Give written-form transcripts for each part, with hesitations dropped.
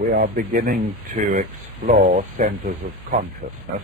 we are beginning to explore centers of consciousness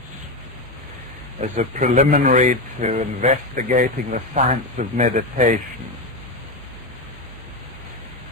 as a preliminary to investigating the science of meditation.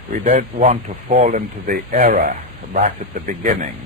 We don't want to fall into the error right at the beginning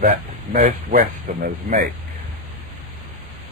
that most Westerners make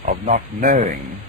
of not knowing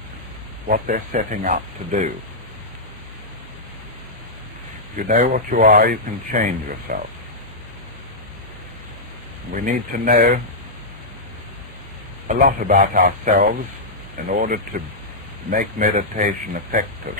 what they're setting out to do. If you know what you are, you can change yourself. We need to know a lot about ourselves in order to make meditation effective.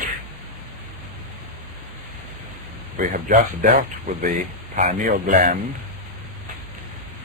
We have just dealt with the pineal gland,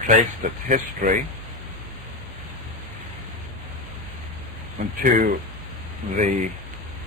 traced its history into the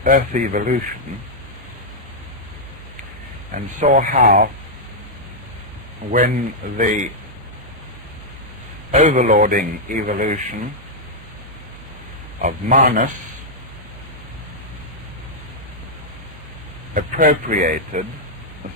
Earth evolution, and saw how, when the overlording evolution of Manus appropriated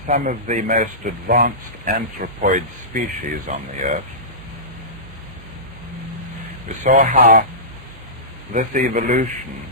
some of the most advanced anthropoid species on the earth, we saw how this evolution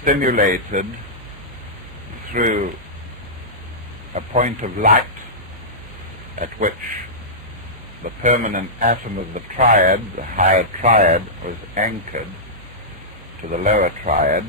stimulated through a point of light at which the permanent atom of the triad, the higher triad, was anchored to the lower triad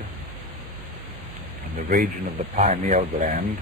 in the region of the pineal gland,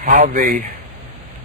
how the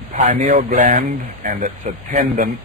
pineal gland and its attendant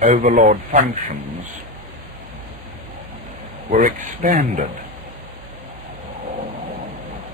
overlord functions were expanded.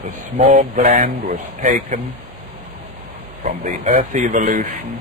The small gland was taken from the Earth evolution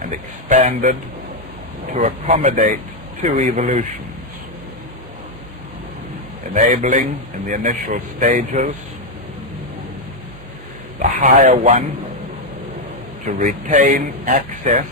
and expanded to accommodate two evolutions, enabling in the initial stages the higher one to retain access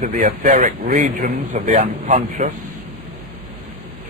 to the etheric regions of the unconscious,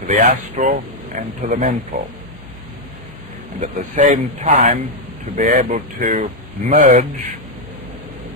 to the astral and to the mental, and at the same time to be able to merge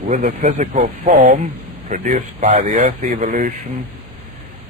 with the physical form produced by the Earth evolution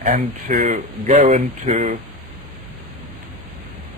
and to go into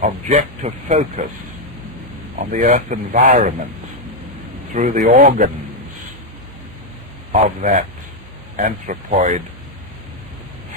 objective focus on the Earth environment through the organs of that anthropoid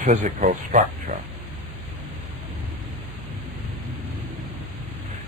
physical structure.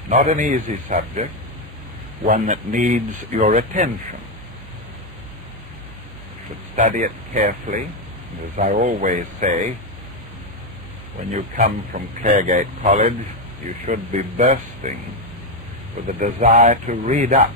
Not an easy subject, one that needs your attention. You should study it carefully, and as I always say, when you come from Claregate College, you should be bursting with a desire to read up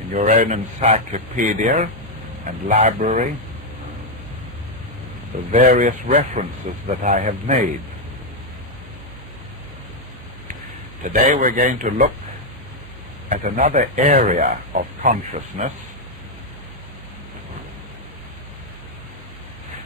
in your own encyclopedia and library the various references that I have made. Today we're going to look at another area of consciousness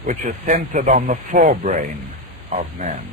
which is centered on the forebrain of man.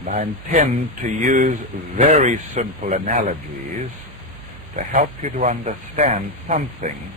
And I intend to use very simple analogies to help you to understand something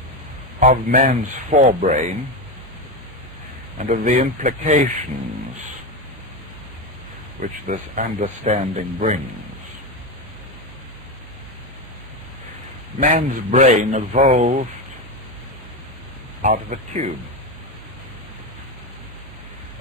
of man's forebrain and of the implications which this understanding brings. Man's brain evolved out of a tube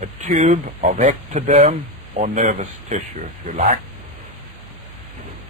of ectoderm or nervous tissue, if you like,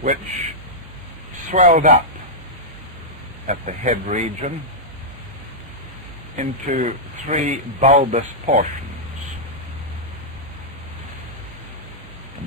which swelled up at the head region into three bulbous portions.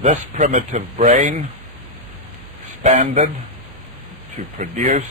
This primitive brain expanded to produce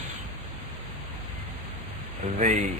the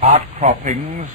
outcroppings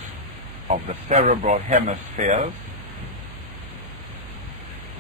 of the cerebral hemispheres,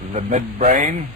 the midbrain,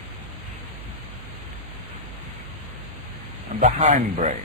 and the hindbrain.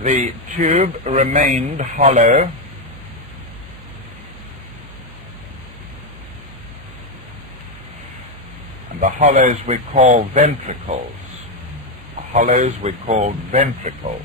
The tube remained hollow and the hollows we call ventricles. The hollows we call ventricles.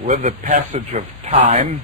With the passage of time,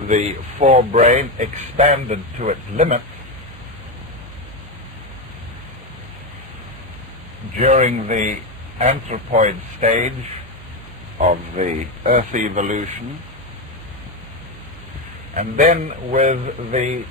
the forebrain expanded to its limit during the anthropoid stage of the Earth evolution, and then with the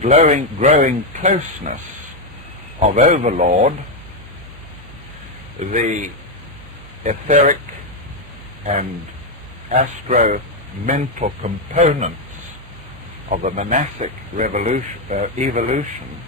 growing closeness of overlord, the etheric and astro-mental components of the monastic evolution,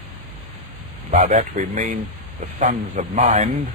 by that we mean the sons of mind,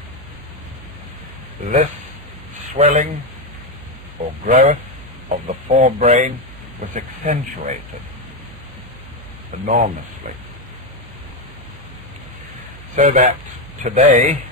this swelling or growth of the forebrain was accentuated enormously. So that today,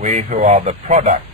we who are the product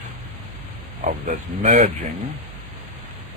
of this merging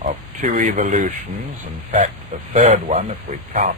of two evolutions, in fact a third one if we count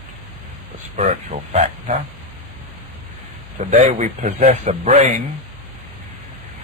the spiritual factor, today we possess a brain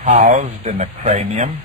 housed in a cranium,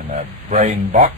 in a brain box,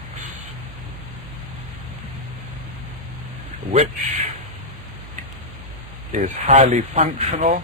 which is highly functional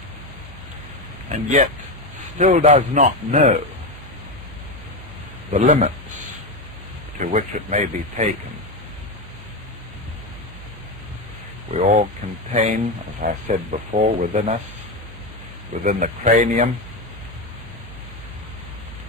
and yet still does not know the limits to which it may be taken. We all contain, as I said before, within us, within the cranium,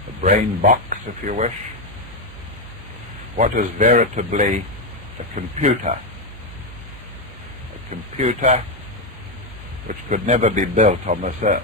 the brain box, if you wish, what is veritably a computer which could never be built on this earth.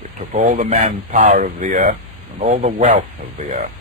We took all the manpower of the earth and all the wealth of the earth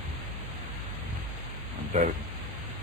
and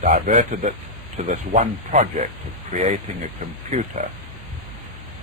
diverted it to this one project of creating a computer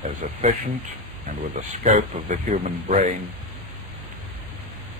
as efficient and with the scope of the human brain.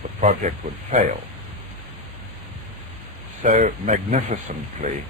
The project would fail. So magnificently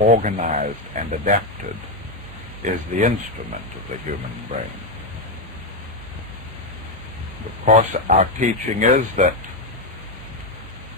organized and adapted is the instrument of the human brain. Of course, our teaching is that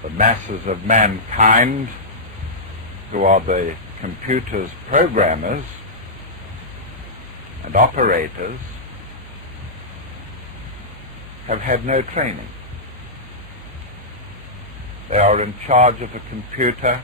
the masses of mankind, who are the computer's programmers and operators, have had no training. They are in charge of a computer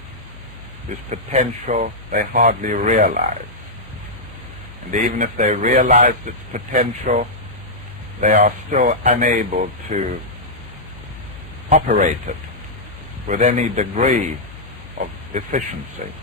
whose potential they hardly realize. And even if they realize its potential, they are still unable to operate it with any degree of efficiency.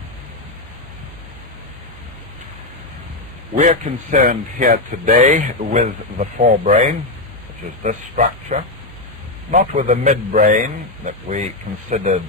We're concerned here today with the forebrain, which is this structure, not with the midbrain that we considered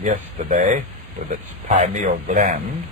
yesterday with its pineal gland,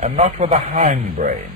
and not with the hindbrain,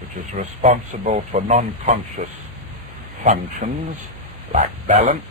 which is responsible for non-conscious functions like balance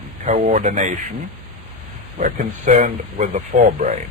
and coordination. We're concerned with the forebrain.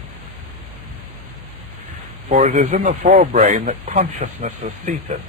For it is in the forebrain that consciousness is seated.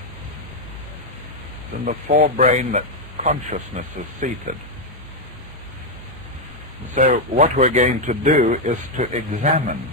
It's in the forebrain that consciousness is seated. So what we're going to do is to examine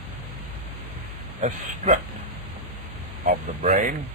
a strip of the brain,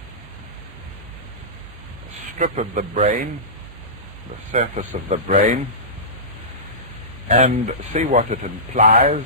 a strip of the brain, the surface of the brain, and see what it implies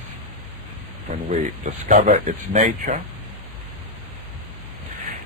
when we discover its nature.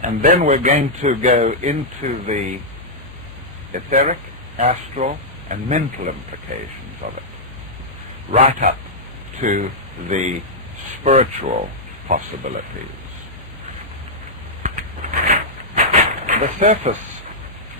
And then we're going to go into the etheric, astral, and mental implications of it, right up to the spiritual possibilities. The surface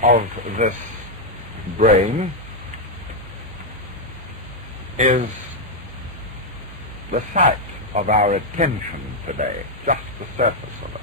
of this brain is the site of our attention today, just the surface of it.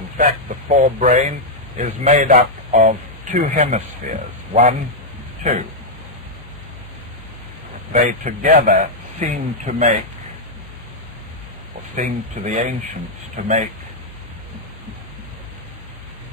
In fact, the forebrain is made up of two hemispheres, 1, 2. They together seemed to make, or seemed to the ancients to make,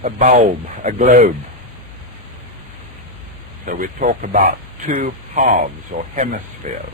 a bulb, a globe. So we talk about two halves or hemispheres.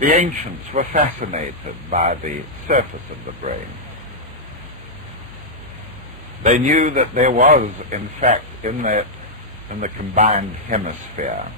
The ancients were fascinated by the surface of the brain. They knew that there was, in fact, in the combined hemisphere,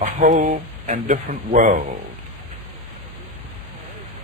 a whole and different world.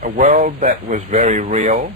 A world that was very real,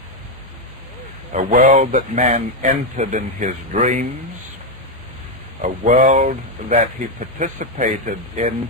a world that man entered in his dreams, a world that he participated in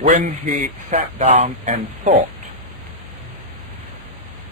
when he sat down and thought.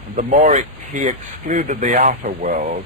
And the more he excluded the outer world,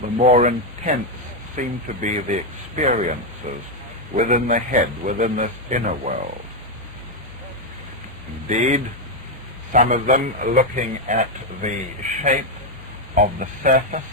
the more intense seemed to be the experiences within the head, within this inner world. Indeed, some of them, looking at the shape of the surface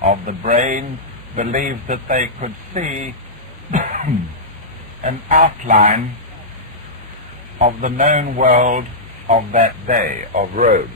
of the brain, believed that they could see an outline of the known world of that day, of Rome.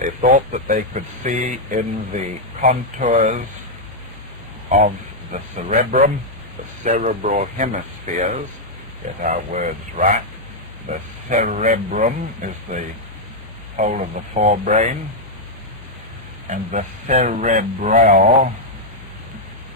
They thought that they could see in the contours of the cerebrum, the cerebral hemispheres, get our words right. The cerebrum is the whole of the forebrain, and the cerebral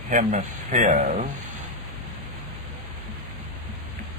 hemispheres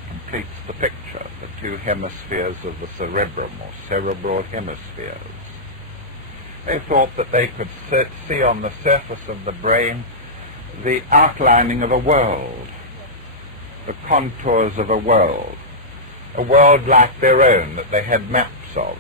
completes the picture, the two hemispheres of the cerebrum, or cerebral hemispheres. They thought that they could see on the surface of the brain the outlining of a world, the contours of a world like their own that they had maps of,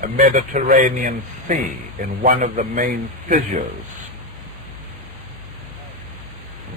a Mediterranean Sea in one of the main fissures.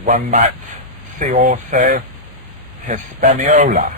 One might see also Hispaniola,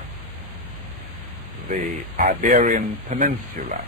the Iberian Peninsula,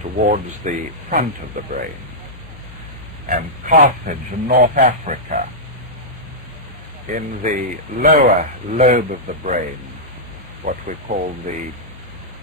towards the front of the brain, and Carthage in North Africa, in the lower lobe of the brain, what we call the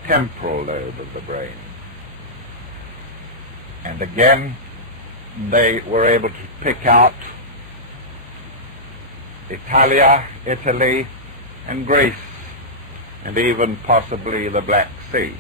temporal lobe of the brain. And again, they were able to pick out Italy, and Greece, and even possibly the Black Sea,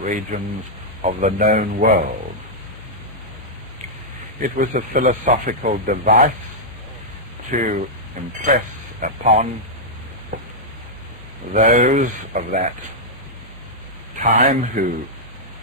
regions of the known world. It was a philosophical device to impress upon those of that time who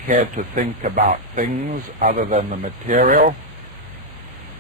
cared to think about things other than the material,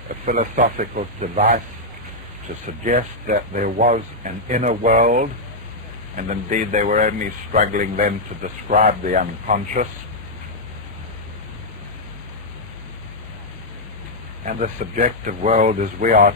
a philosophical device to suggest that there was an inner world, and indeed they were only struggling then to describe the unconscious. And the subjective world as we are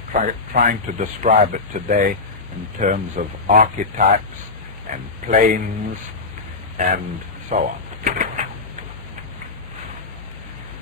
trying to describe it today in terms of archetypes and planes and so on.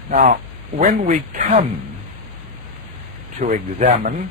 Now, when we come to examine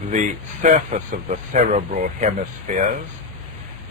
the surface of the cerebral hemispheres,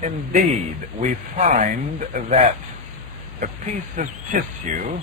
indeed we find that a piece of tissue,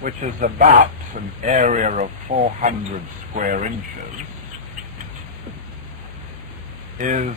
which is about an area of 400 square inches, is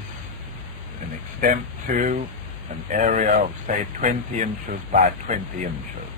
in extent to an area of, say, 20 inches by 20 inches.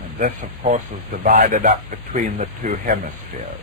And this, of course, is divided up between the two hemispheres.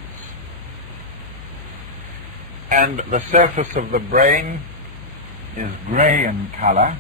And the surface of the brain is gray in color,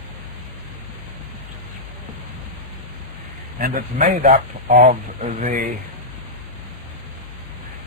and it's made up of the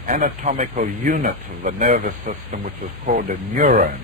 anatomical unit of the nervous system, which is called a neurone,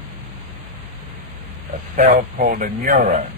a cell called a neurone,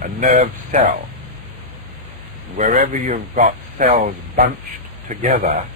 a nerve cell. Wherever you've got cells bunched together,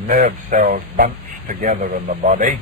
nerve cells bunched together in the body,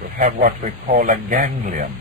you have what we call a ganglion,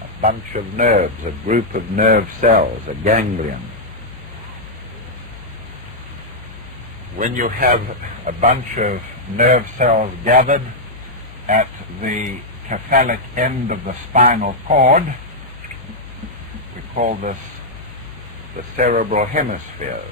a bunch of nerves, a group of nerve cells, a ganglion. when you have a bunch of nerve cells gathered at the cephalic end of the spinal cord, we call this the cerebral hemispheres,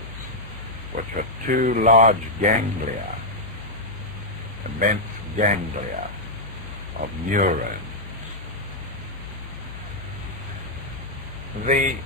which are two large ganglia, immense ganglia of neurons. The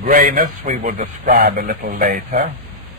grayness we will describe a little later,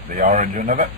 the origin of it,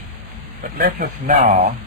but let us now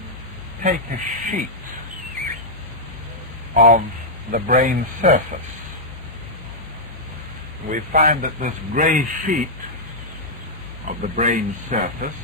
take a sheet of the brain surface. We find that this grey sheet of the brain surface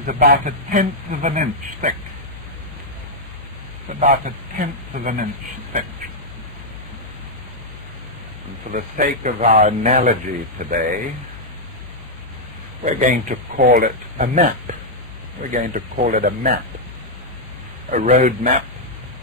is about 1/10 of an inch thick. It's about 1/10 of an inch thick. And for the sake of our analogy today, we're going to call it a map. We're going to call it a map. A road map,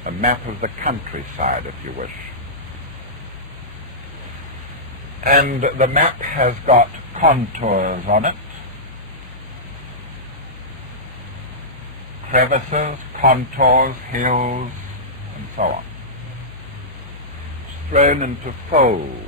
a map of the countryside, if you wish. And the map has got contours on it, crevices, contours, hills, and so on. It's thrown into folds.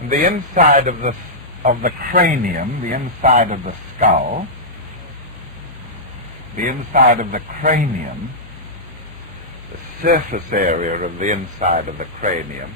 And the inside of the cranium, the inside of the skull, the inside of the cranium, the surface area of the inside of the cranium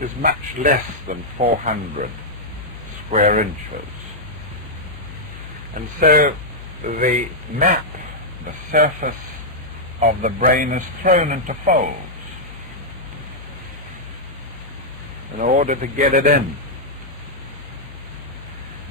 is much less than 400 square inches. And so the map, the surface of the brain, is thrown into folds in order to get it in.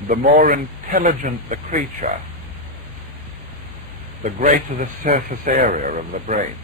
The more intelligent the creature, the greater the surface area of the brain.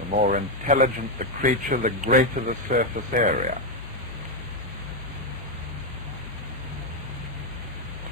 The more intelligent the creature, the greater the surface area.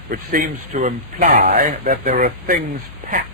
Which seems to imply that there are things packed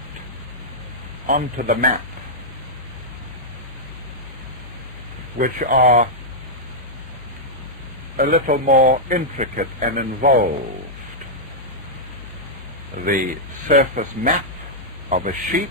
onto the map which are a little more intricate and involved. The surface map of a sheep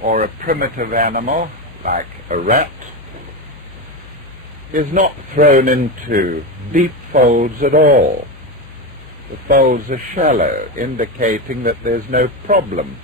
or a primitive animal like a rat is not thrown into deep folds at all. The folds are shallow, indicating that there's no problem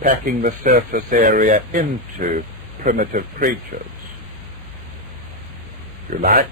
packing the surface area into primitive creatures. If you like,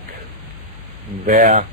their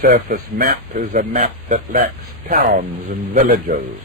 surface map is a map that lacks towns and villages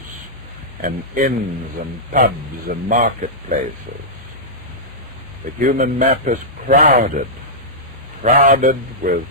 and inns and pubs and marketplaces. The human map is crowded with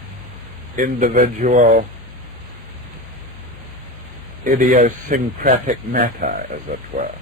individual idiosyncratic matter, as it were,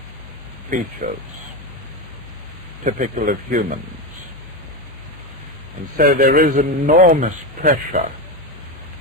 features typical of humans. And so there is enormous pressure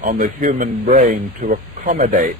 on the human brain to accommodate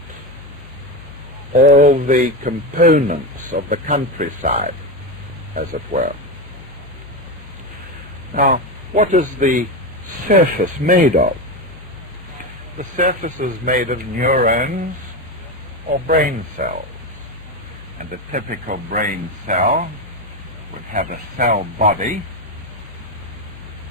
all the components of the countryside, as it were. Now, what is the surface made of? The surface is made of neurons or brain cells. And a typical brain cell would have a cell body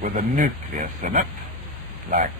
with a nucleus in it, like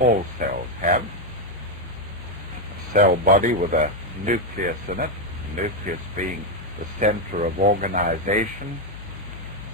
all cells have. A cell body with a nucleus in it, the nucleus being the center of organization,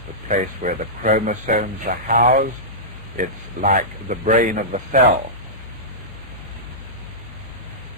the place where the chromosomes are housed. It's like the brain of the cell.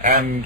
And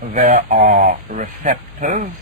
there are receptors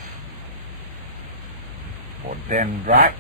or dendrites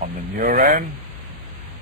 on the neuron,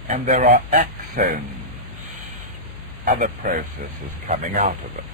and there are axons, other processes coming out of it.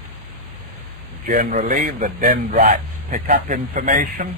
Generally, the dendrites pick up information,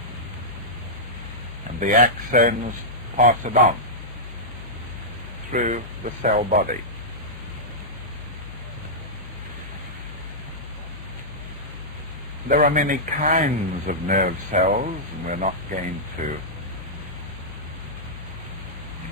and the axons pass it on through the cell body. There are many kinds of nerve cells, and we're not going to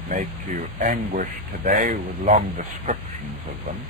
make you anguish today with long descriptions of them.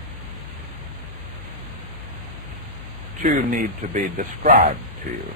two need to be described to you.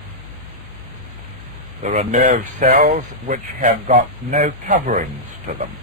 There are nerve cells which have got no coverings to them.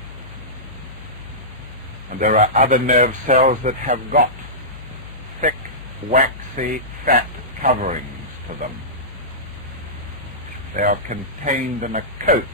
And there are other nerve cells that have got thick, waxy, fat coverings to them. They are contained in a coat.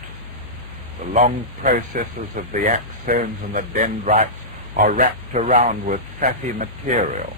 The long processes of the axons and the dendrites are wrapped around with fatty material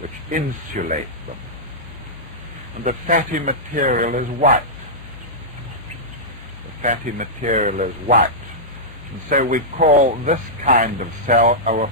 which insulate them. And the fatty material is white. The fatty material is white. And so we call this kind of cell a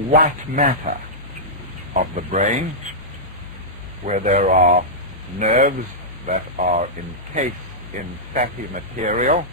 white matter of the brain, where there are nerves that are encased in fatty material.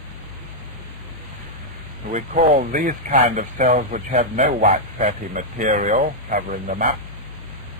We call these kind of cells which have no white fatty material covering them up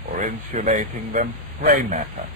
or insulating them gray matter.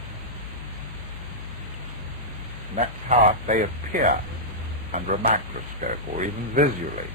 And that's how they appear under a microscope or even visually.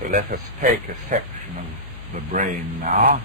So let us take a section of the brain now,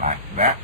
like that.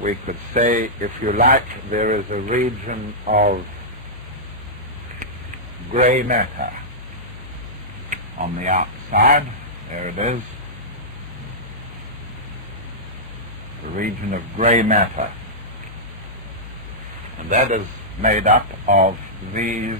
We could say, if you like, there is a region of gray matter on the outside. There it is. The region of gray matter. And that is made up of these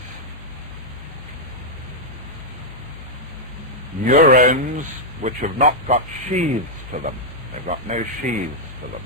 neurons which have not got sheaths to them. They've got no sheaths to them.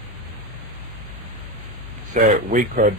So we could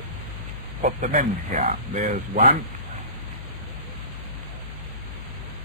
put them in here. There's one.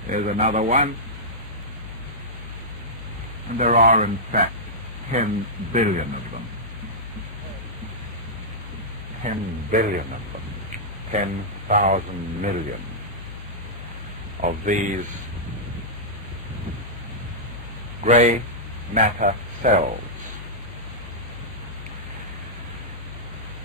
There's another one. And there are, in fact, 10 billion of them. 10 billion of them. 10,000 million of these gray matter cells.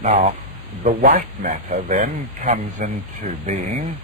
Now, the white matter then comes into being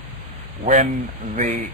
when the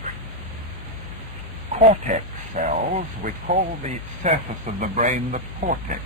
cortex cells, we call the surface of the brain the cortex.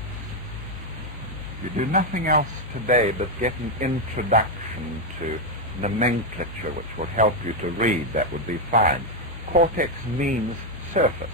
You do nothing else today but get an introduction to nomenclature which will help you to read. That would be fine. Cortex means surface,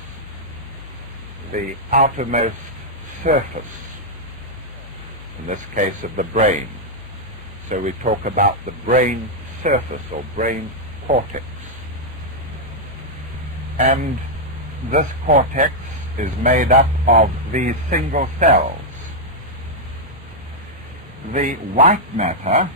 the outermost surface, in this case of the brain. So we talk about the brain surface or brain cortex. And this cortex is made up of these single cells. The white matter,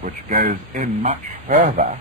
which goes in much further,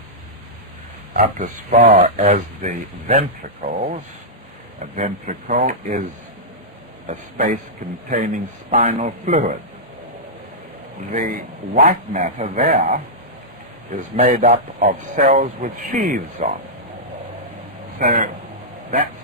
up as far as the ventricles. A ventricle is a space containing spinal fluid. The white matter there is made up of cells with sheaths on. So that's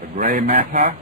the gray matter,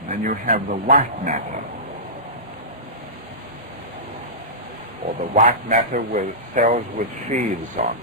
and then you have the white matter, or the white matter with cells with sheaths on.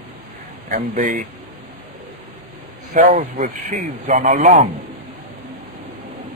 And the cells with sheaths on are long.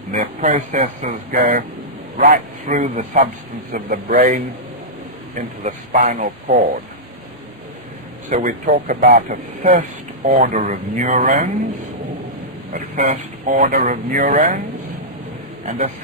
And their processes go right through the substance of the brain into the spinal cord. So we talk about a first order of neurons, and a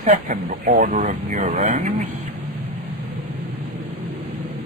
second order of neurons,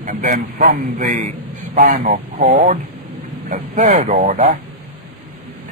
and then from the spinal cord, a third order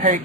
takes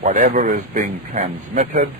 whatever is being transmitted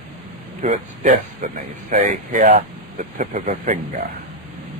to its destiny. Say here, the tip of a finger,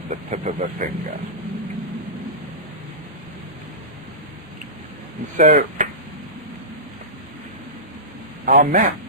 the tip of a finger. And so our map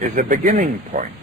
is a beginning point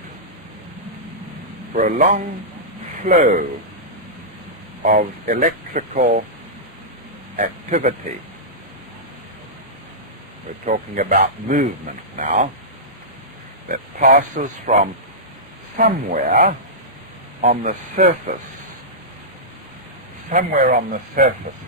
for a long flow of electrical activity. We're talking about movement now that passes from somewhere on the surface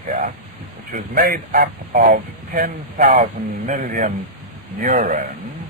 here, which is made up of 10,000 million neurons.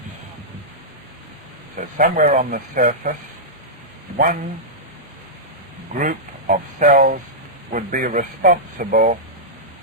So somewhere on the surface, one group of cells would be responsible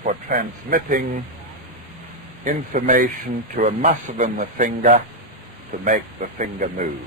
for transmitting information to a muscle in the finger to make the finger move.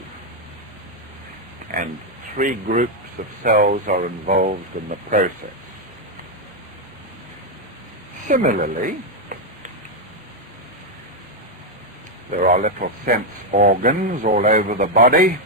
And 3 groups of cells are involved in the process. Similarly, there are little sense organs all over the body.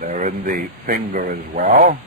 They're in the finger as well.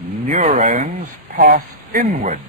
Neurons pass inwards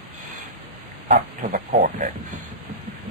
up to the cortex.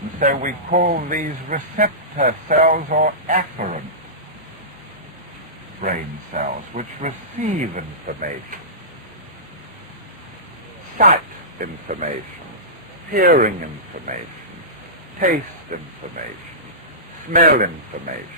And so we call these receptor cells or afferent brain cells, which receive information. Sight information, hearing information, taste information, smell information,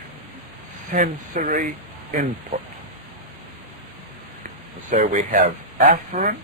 sensory input. So we have afferent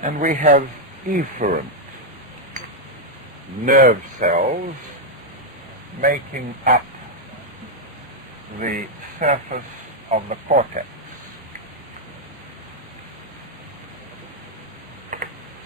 and we have efferent nerve cells making up the surface of the cortex.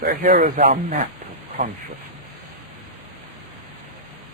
So here is our map of consciousness.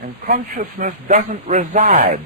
And consciousness doesn't reside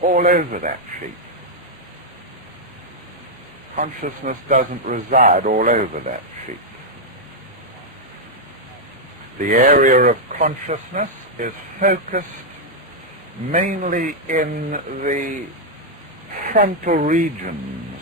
all over that sheet. Consciousness doesn't reside all over that sheet. The area of consciousness is focused mainly in the frontal regions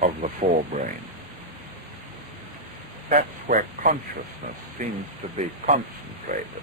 of the forebrain. That's where consciousness seems to be concentrated.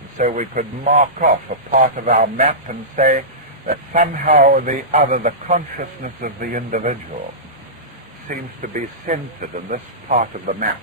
And so we could mark off a part of our map and say that somehow or the other the consciousness of the individual seems to be centered in this part of the map.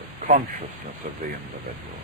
The consciousness of the individual.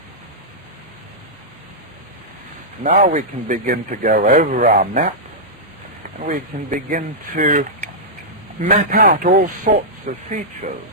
Now we can begin to go over our map and we can begin to map out all sorts of features.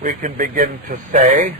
We can begin to say,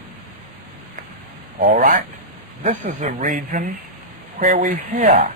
all right, this is a region where we hear.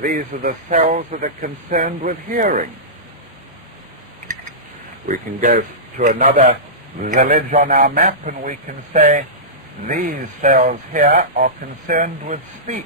These are the cells that are concerned with hearing. We can go to another village on our map and we can say, these cells here are concerned with speech.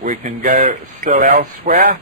We can go still elsewhere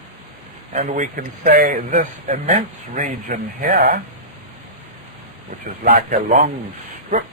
and we can say this immense region here, which is like a long strip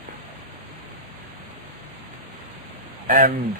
and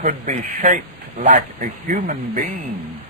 could be shaped like a human being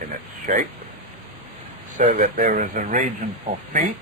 in its shape, so that there is a region for feet,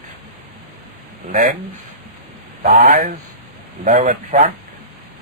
legs, thighs, lower trunk,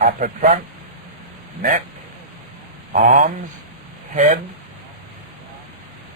upper trunk, neck, arms, head,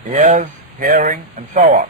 ears, hearing, and so on.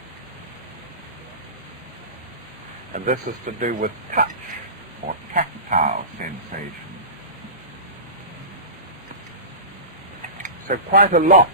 And this is to do with touch or tactile sensation. So quite a lot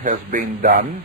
has been done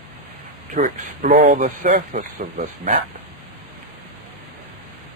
to explore the surface of this map,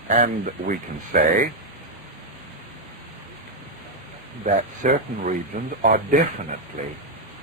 and we can say that certain regions are definitely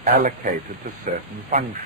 allocated to certain functions.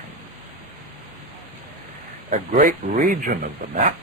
A great region of the map,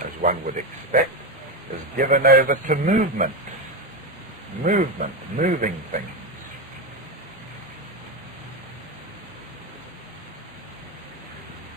as one would expect, is given over to movement, moving things.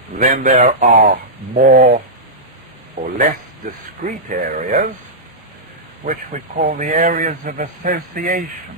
Then there are more or less discrete areas which we call the areas of association.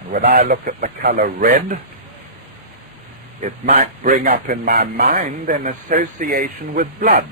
And when I look at the color red, it might bring up in my mind an association with blood.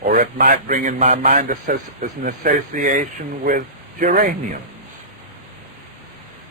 Or it might bring in my mind an association with geraniums.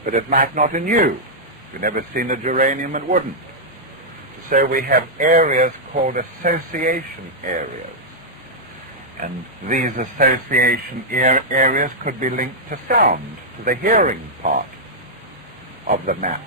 But it might not in you. If you've never seen a geranium, it wouldn't. So we have areas called association areas. And these association areas could be linked to sound, to the hearing part of the map.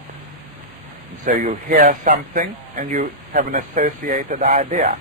And so you hear something and you have an associated idea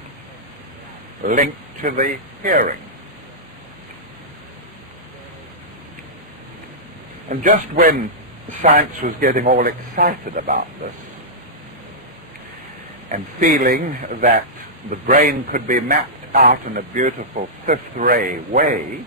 linked to the hearing. And just when science was getting all excited about this and feeling that the brain could be mapped out in a beautiful fifth-ray way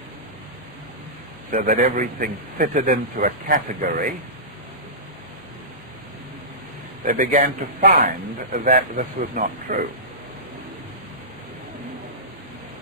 so that everything fitted into a category, they began to find that this was not true.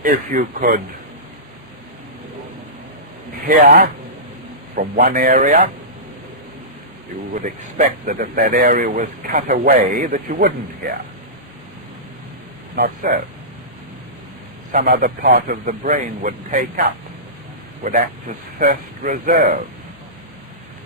If you could hear from one area, you would expect that if that area was cut away, that you wouldn't hear. Not so. Some other part of the brain would take up, would act as first reserve,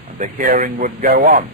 and the hearing would go on.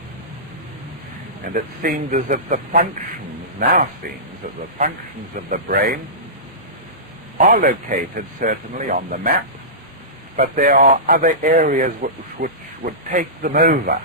And it seemed as if the functions, now seems that the functions of the brain are located certainly on the map, but there are other areas which would take them over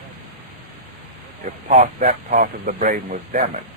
if that part of the brain was damaged.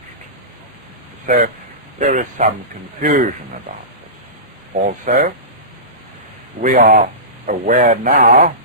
So there is some confusion about this. Also, we are aware now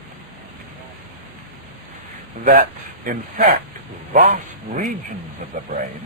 that, in fact, vast regions of the brain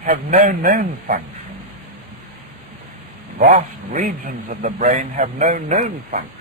have no known function. Vast regions of the brain have no known function.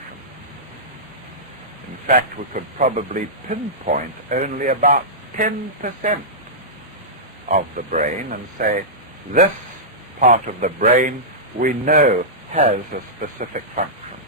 In fact, we could probably pinpoint only about 10% of the brain and say, this part of the brain we know has a specific function.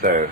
So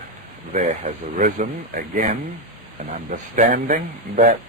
there has arisen, again, an understanding that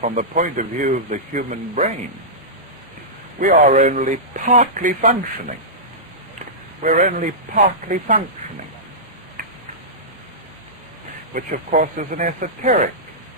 from the point of view of the human brain, we are only partly functioning. We're only partly functioning, which of course is an esoteric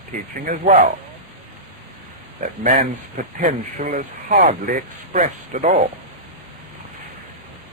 teaching as well, that man's potential is hardly expressed at all.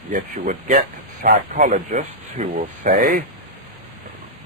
Yet you would get psychologists who will say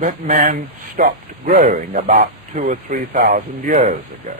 that man stopped growing about 2,000 or 3,000 years ago,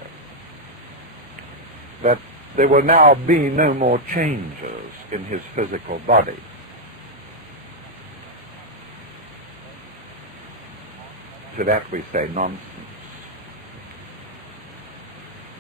that there will now be no more changes in his physical body. To that we say nonsense.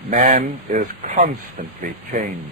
Man is constantly changing.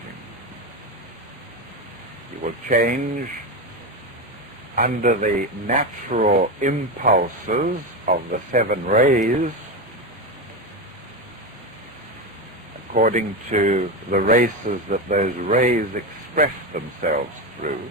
He will change under the natural impulses of the seven rays, according to the races that those rays express themselves through.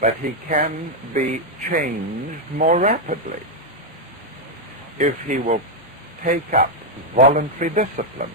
But he can be changed more rapidly if he will take up voluntary disciplines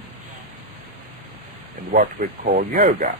in what we call yoga,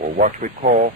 or what we call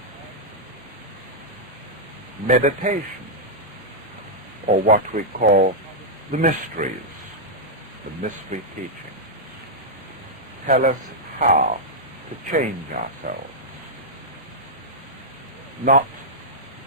meditation, or what we call the mysteries, the mystery teachings. Tell us how to change ourselves, not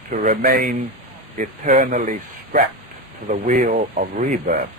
to remain eternally strapped to the wheel of rebirth,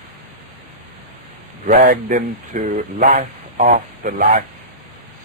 dragged into life after life,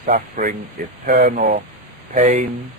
suffering eternal pain,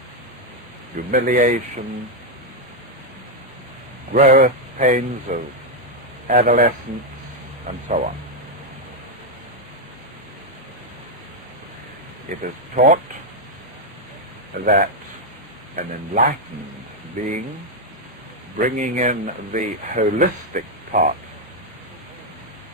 humiliation, growth pains of adolescence, and so on. It is taught that an enlightened being, bringing in the holistic part,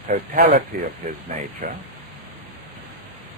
totality of his nature,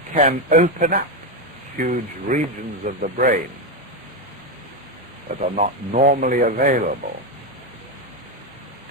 can open up huge regions of the brain that are not normally available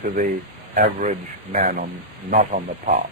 to the average man not on the path.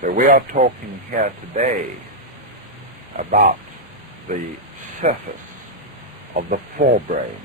So we are talking here today about the surface of the forebrain.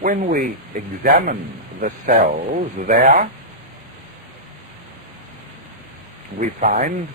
When we examine the cells there, we find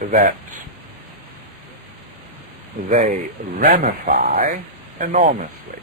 that they ramify enormously.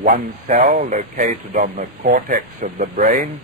One cell located on the cortex of the brain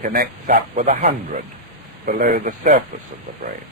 connects up with 100 below the surface of the brain.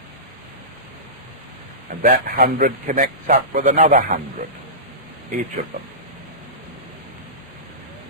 And that 100 connects up with another 100, each of them.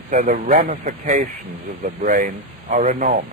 So the ramifications of the brain are enormous.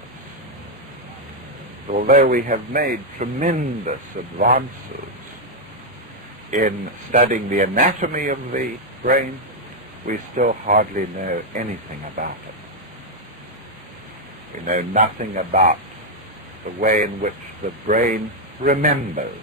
Although we have made tremendous advances in studying the anatomy of the brain, we still hardly know anything about it. We know nothing about the way in which the brain remembers.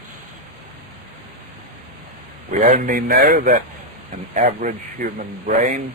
We only know that an average human brain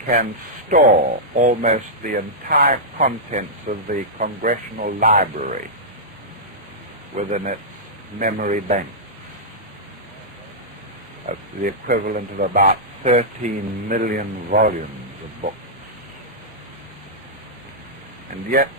can store almost the entire contents of the congressional library within its memory banks, the equivalent of about 13 million volumes of books. And yet,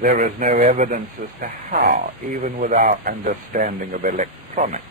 there is no evidence as to how, even with our understanding of electronics,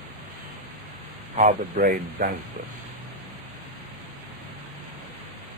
how the brain does this.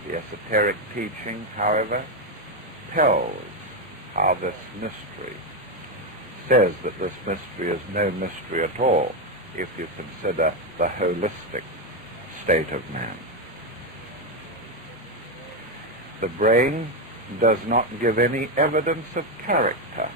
The esoteric teaching, however, tells how this mystery, says that this mystery is no mystery at all if you consider the holistic state of man. The brain does not give any evidence of character.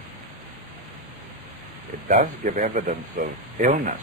It does give evidence of illness,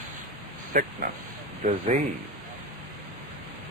sickness, disease,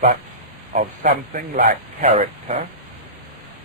but of something like character,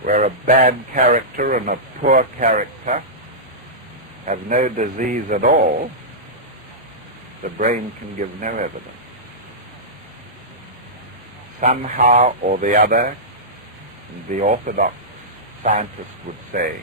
where a bad character and a poor character have no disease at all, the brain can give no evidence. Somehow or the other, the orthodox scientist would say,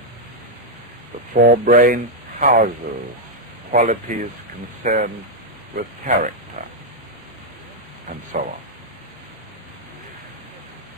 the forebrain houses qualities concerned with character, and so on.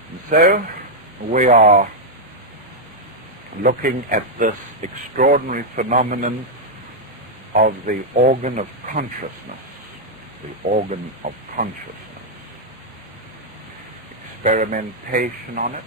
And so we are looking at this extraordinary phenomenon of the organ of consciousness, the organ of consciousness. Experimentation on it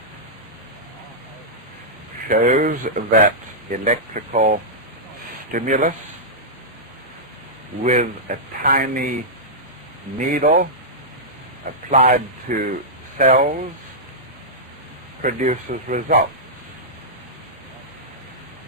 shows that electrical stimulus with a tiny needle applied to cells produces results.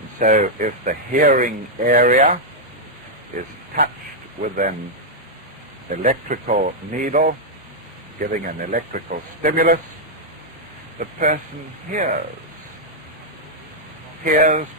And so if the hearing area is touched with an electrical needle, giving an electrical stimulus, the person hears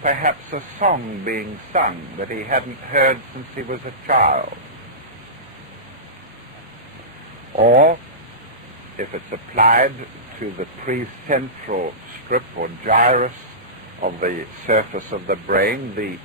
perhaps a song being sung that he hadn't heard since he was a child. Or, if it's applied to the precentral strip or gyrus of the surface of the brain, the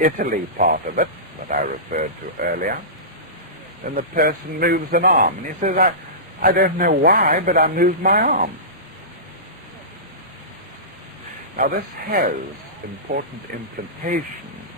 Italy part of it, that I referred to earlier, then the person moves an arm. And he says, I don't know why, but I moved my arm. Now this has important implications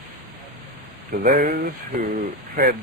to those who tread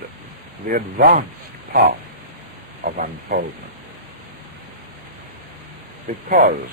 the advanced path of unfoldment, because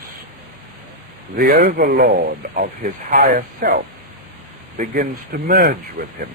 the overlord of his higher self begins to merge with him.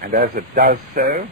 And as it does so,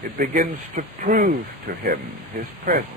it begins to prove to him his presence.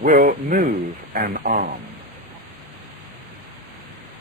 Will move an arm,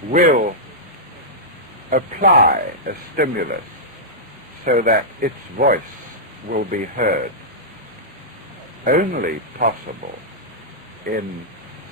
will apply a stimulus so that its voice will be heard, only possible in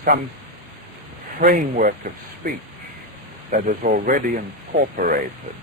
some framework of speech that is already incorporated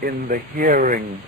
in the hearing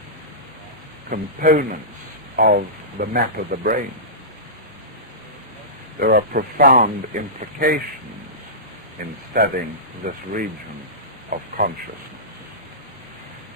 components of the map of the brain. There are profound implications in studying this region of consciousness,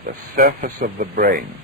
the surface of the brain.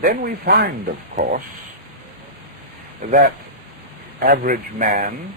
Then we find, of course, that average man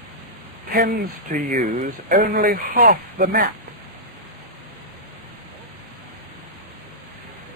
tends to use only half the map.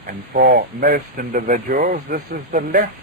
And for most individuals, this is the left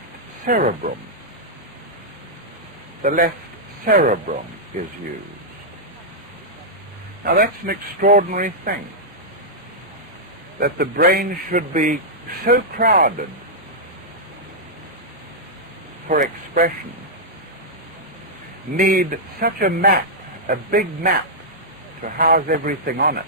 cerebrum. The left cerebrum is used. Now that's an extraordinary thing, that the brain should be so crowded for expression, need such a map, a big map, to house everything on it,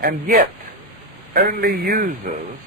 and yet only uses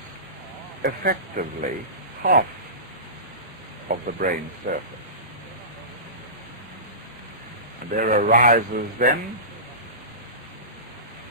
effectively half of the brain surface. And there arises then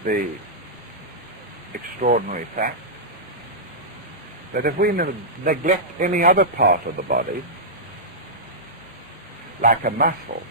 the extraordinary fact that if we neglect any other part of the body, like a muscle,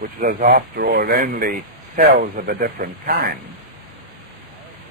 which is after all only cells of a different kind,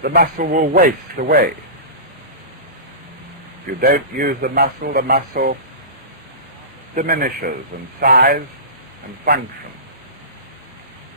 the muscle will waste away. If you don't use the muscle diminishes in size and function.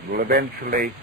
It will eventually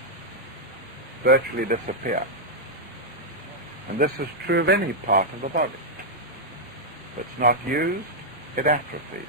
virtually disappear. And this is true of any part of the body. If it's not used, it atrophies.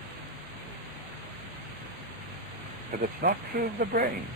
But it's not true of the brain.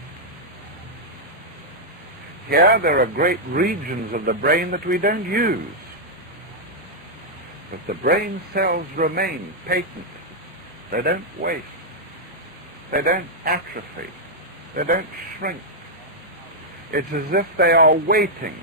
Here there are great regions of the brain that we don't use. But the brain cells remain patent. They don't waste. They don't atrophy. They don't shrink. It's as if they are waiting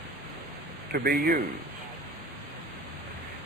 to be used.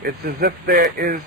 It's as if there is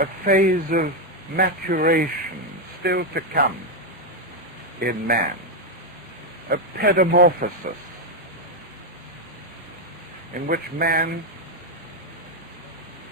a phase of maturation still to come in man, a pedomorphosis in which man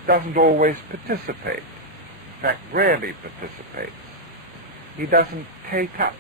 doesn't always participate, in fact rarely participates. He doesn't take up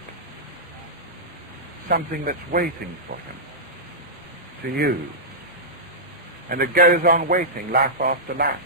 something that's waiting for him to use. And it goes on waiting life after life.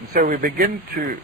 And so we begin to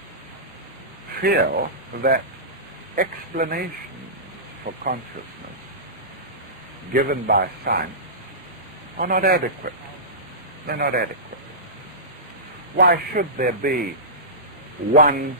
feel that explanations for consciousness given by science are not adequate. They're not adequate. Why should there be one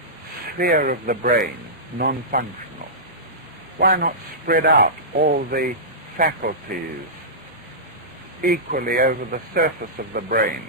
sphere of the brain, non-functional? Why not spread out all the faculties equally over the surface of the brain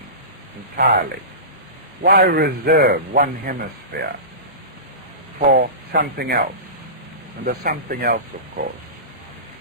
entirely? Why reserve one hemisphere for something else? And the something else, of course,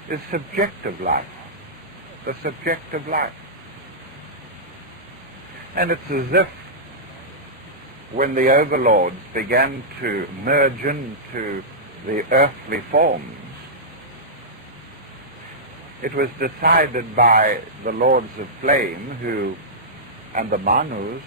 is subjective life, the subjective life. And it's as if when the overlords began to merge into the earthly forms, it was decided by the lords of flame and the Manus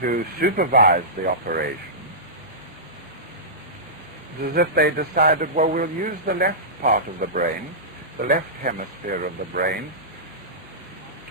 who supervised the operation. It's as if they decided, well, we'll use the left part of the brain, the left hemisphere of the brain,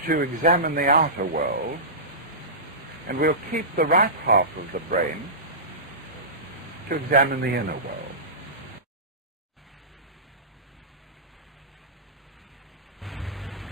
to examine the outer world, and we'll keep the right half of the brain to examine the inner world.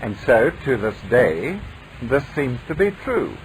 And so, to this day, this seems to be true,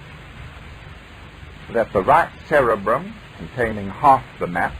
that the right cerebrum, containing half the map,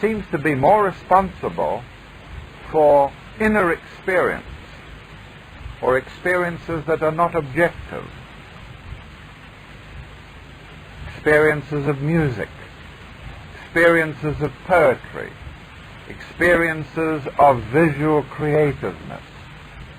seems to be more responsible for inner experience, or experiences that are not objective, experiences of music, experiences of poetry, experiences of visual creativeness,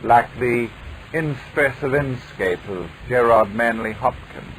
like the Inexpressive Inscape of Gerard Manley Hopkins.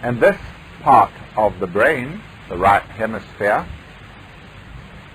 And this part of the brain, the right hemisphere,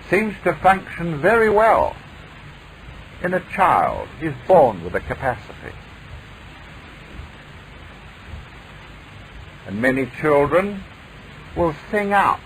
seems to function very well in a child. He's born with a capacity. And many children will sing out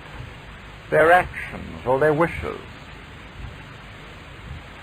their actions or their wishes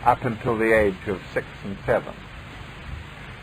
up until the age of 6 and 7,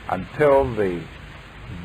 until the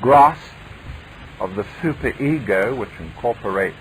grasp of the superego, which incorporates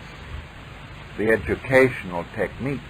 the educational technique,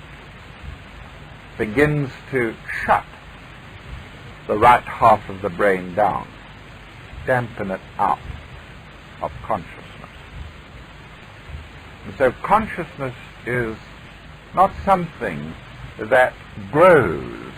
begins to shut the right half of the brain down, dampen it out of consciousness. And so consciousness is not something that grows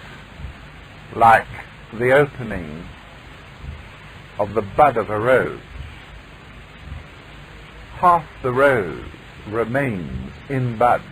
like the opening of the bud of a rose. Half the rose remains in bud,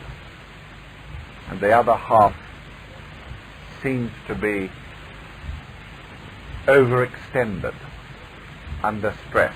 and the other half seems to be overextended, under stress,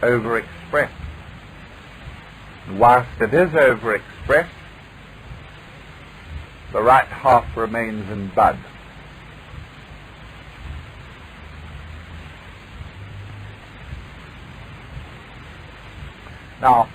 overexpressed. And whilst it is overexpressed, the right half remains in bud. Now,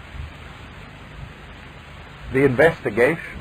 the investigation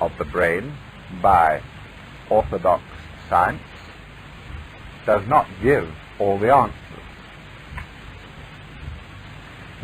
of the brain by orthodox science does not give all the answers.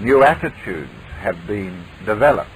New attitudes have been developed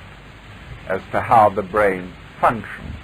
as to how the brain functions.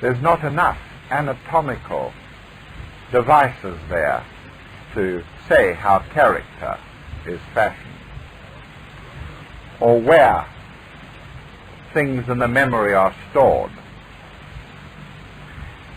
There's not enough anatomical devices there to say how character is fashioned, or where things in the memory are stored.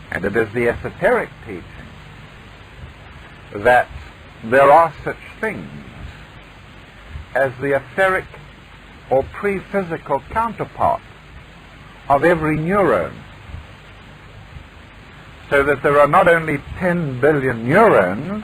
And it is the esoteric teaching that there are such things as the etheric or pre-physical counterpart of every neuron, so that there are not only 10 billion neurons,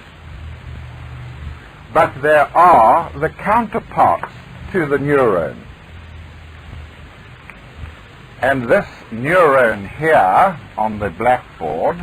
but there are the counterparts to the neuron. And this neuron here on the blackboard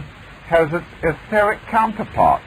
has its etheric counterpart,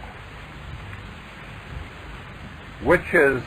which is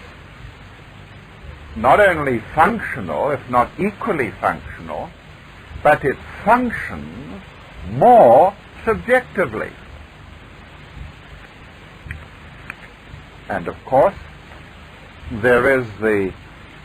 not only functional, if not equally functional, but it functions more subjectively. And of course, there is the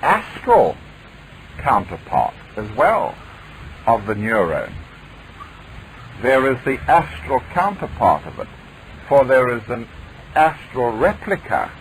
astral counterpart as well of the neuron. There is the astral counterpart of it, for there is an astral replica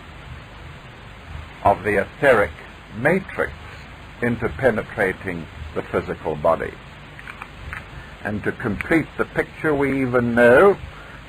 of the etheric matrix interpenetrating the physical body. And to complete the picture, we even know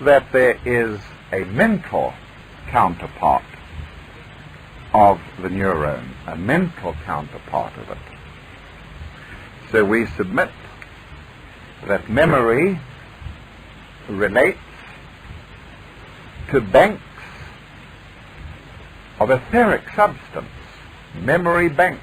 that there is a mental counterpart of the neuron, a mental counterpart of it. So we submit that memory relates to banks of etheric substance, memory banks,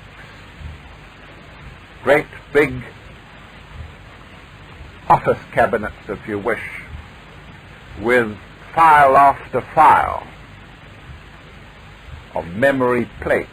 great big office cabinets, if you wish, with file after file of memory plates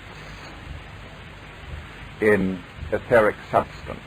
in etheric substance.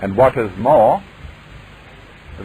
And what is more,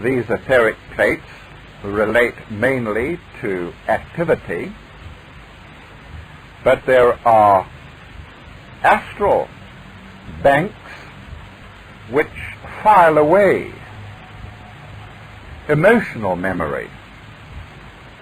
these etheric plates relate mainly to activity, but there are astral banks which file away emotional memory,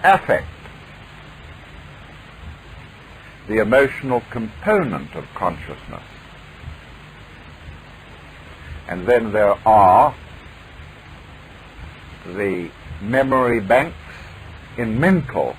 affect, the emotional component of consciousness. And then there are the memory banks in mental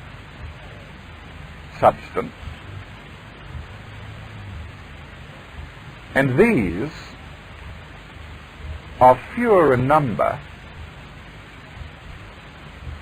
substance. And these are fewer in number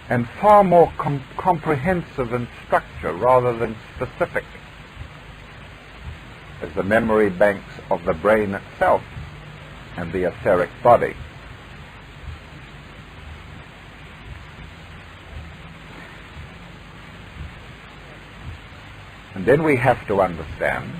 and far more comprehensive in structure rather than specific as the memory banks of the brain itself and the etheric body. And then we have to understand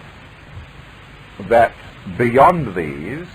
that beyond these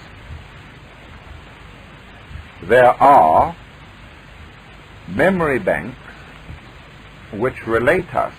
there are memory banks which relate us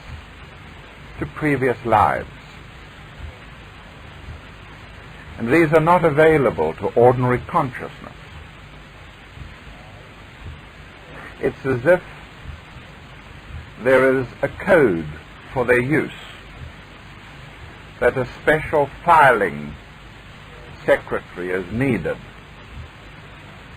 to previous lives. And these are not available to ordinary consciousness. It's as if there is a code for their use, that a special filing secretary is needed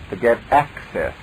to get access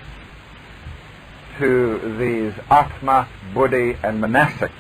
to these Atma, Buddhi, and Manasic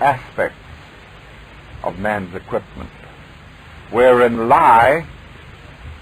aspects of man's equipment, wherein lie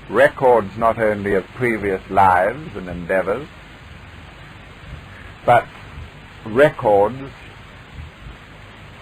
records not only of previous lives and endeavors, but records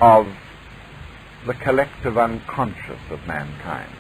of the collective unconscious of mankind.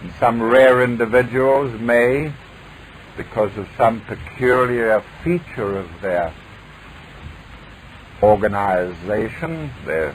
And some rare individuals may, because of some peculiar feature of their organization, their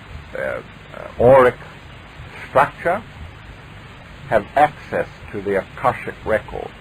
auric structure, have access to the Akashic records.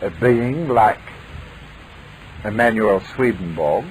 A being like Emanuel Swedenborg,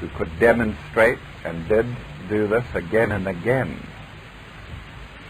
who could demonstrate, and did do this again and again,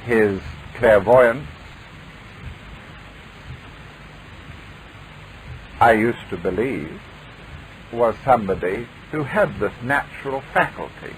his clairvoyance, I used to believe, was somebody who had this natural faculty,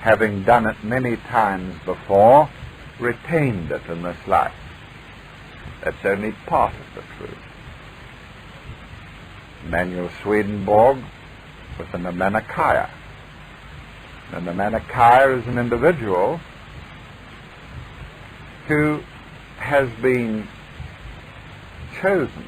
having done it many times before, retained it in this life. That's only part of the truth. Emanuel Swedenborg was a Nirmanakaya. And Nirmanakaya is an individual who has been chosen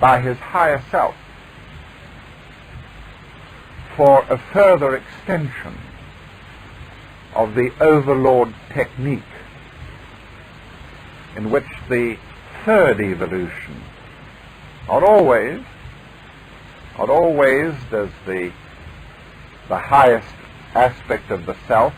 by his higher self for a further extension of the overlord technique, in which the third evolution, not always does the highest aspect of the self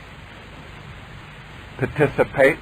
participate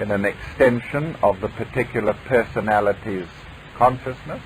in an extension of the particular personality's consciousness.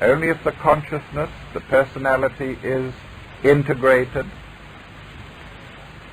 Only if the consciousness, the personality, is integrated,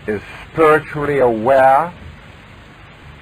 is spiritually aware,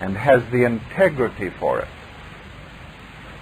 and has the integrity for it,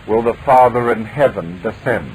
will the Father in heaven descend,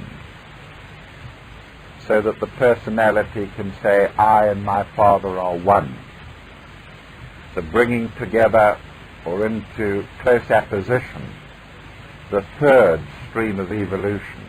so that the personality can say, I and my Father are one. The bringing together, or into close apposition, the third stream of evolution.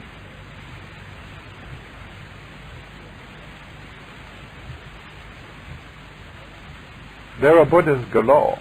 There are Buddhas galore,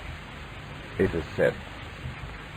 it is said,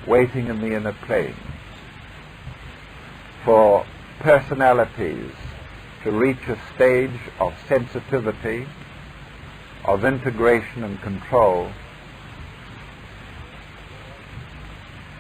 waiting in the inner planes for personalities to reach a stage of sensitivity, of integration and control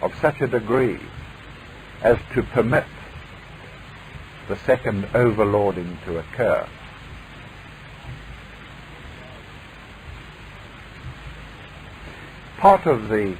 of such a degree as to permit the second overlording to occur. Part of the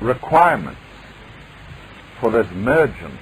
requirements for this mergence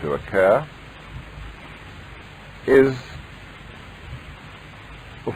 to occur is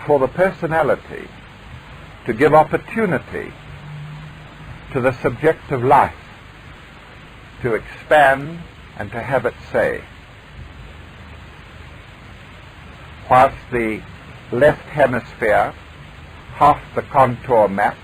for the personality to give opportunity to the subjective life to expand and to have its say. Whilst the left hemisphere, half the contour map,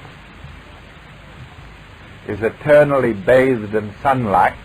is eternally bathed in sunlight,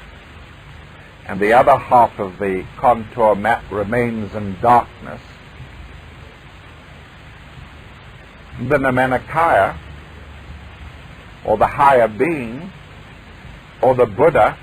and the other half of the contour map remains in darkness, the Nirmanakaya, or the higher being, or the Buddha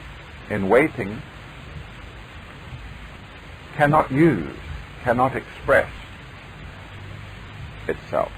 in waiting, cannot use, cannot express itself.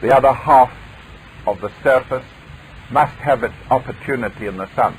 The other half of the surface must have its opportunity in the sun.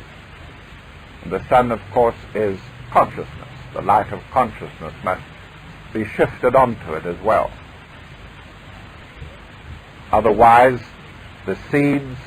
And the sun, of course, is consciousness. The light of consciousness must be shifted onto it as well. Otherwise, the seeds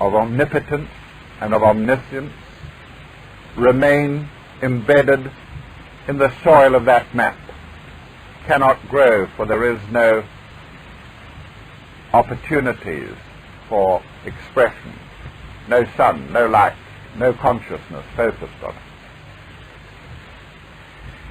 of omnipotence and of omniscience remain embedded in the soil of that map, cannot grow, for there is no opportunities for expression, no sun, no light, no consciousness focused on it.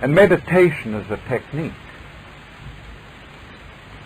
And meditation is a technique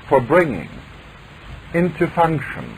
for bringing into function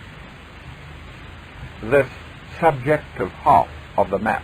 this subjective half of the map.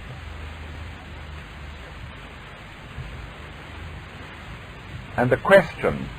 And the question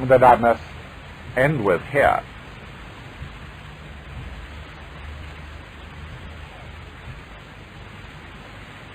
that I must end with here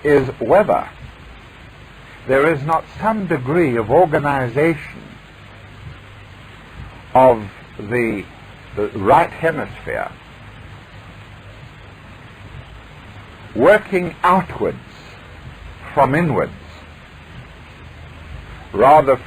is whether there is not some degree of organization of the right hemisphere working outwards from inwards rather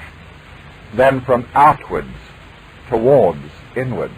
than from outwards towards inwards.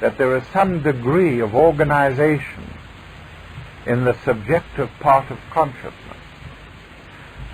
That there is some degree of organization in the subjective part of consciousness,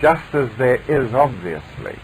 just as there is obviously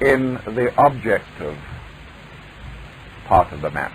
in the objective part of the map.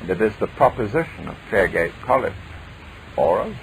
And it is the proposition of Fairgate College, or of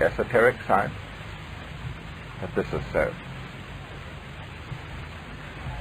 esoteric science, that this is so.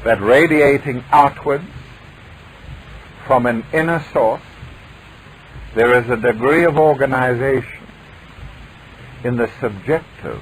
That radiating outwards from an inner source, there is a degree of organization in the subjective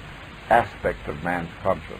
aspect of man's consciousness.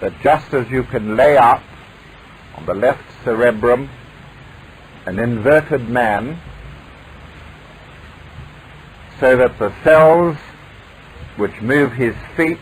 That just as you can lay out on the left cerebrum an inverted man, so that the cells which move his feet,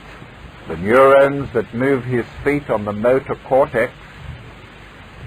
the neurons that move his feet on the motor cortex,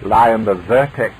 lie in the vertex,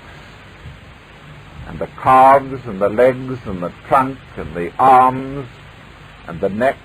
and the calves and the legs and the trunk and the arms and the neck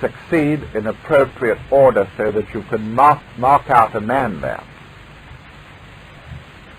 succeed in appropriate order, so that you can mark out a man there.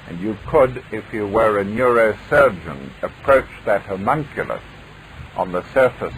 And you could, if you were a neurosurgeon, approach that homunculus on the surface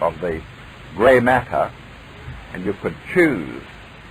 of the grey matter, and you could choose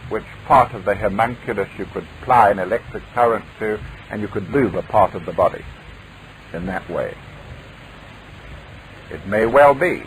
which part of the homunculus you could apply an electric current to, and you could move a part of the body in that way. It may well be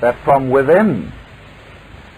that from within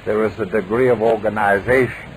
there is a degree of organization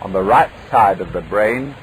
on the right side of the brain,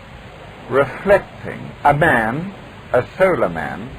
reflecting a man, a solar man,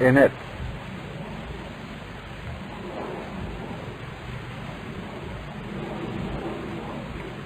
in it.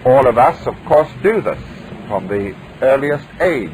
All of us, of course, do this from the earliest age.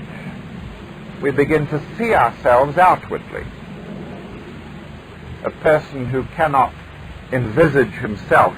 We begin to see ourselves outwardly. A person who cannot envisage himself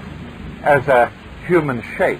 as a human shape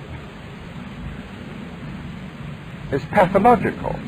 is pathological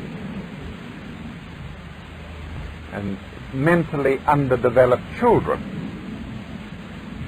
and mentally underdeveloped children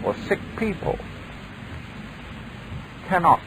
or sick people cannot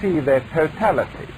see their totality.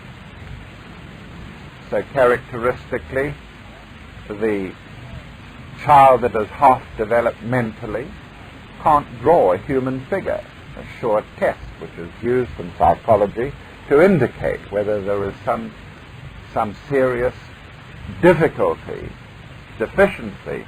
So characteristically, the child that is half developed mentally can't draw a human figure, a sure test which is used in psychology to indicate whether there is some serious difficulty, deficiency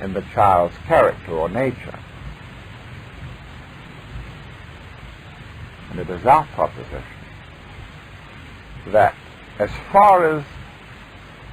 in the child's character or nature. And it is our proposition that as far as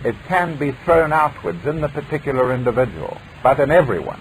it can be thrown outwards in the particular individual, but in everyone,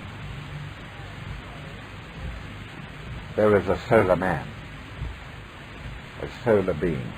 there is a solar man, a solar being,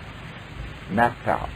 mapped out.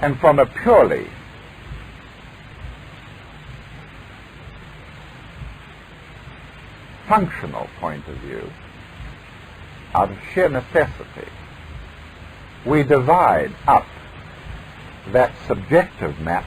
And from a purely functional point of view, out of sheer necessity, we divide up that subjective map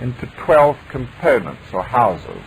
into 12 components or houses.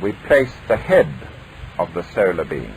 We place the head of the solar being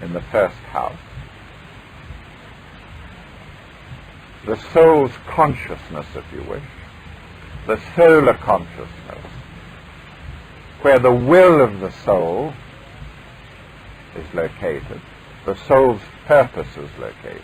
in the first house. The soul's consciousness, if you wish, the solar consciousness, where the will of the soul is located, the soul's purpose is located.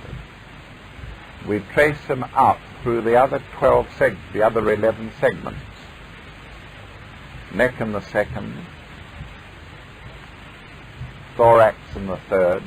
We trace them out through the other 11 segments. Neck in the second, thorax in the third,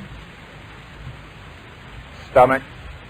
stomach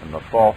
in the fourth,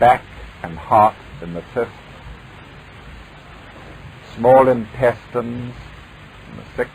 back and heart in the fifth, small intestines in the sixth,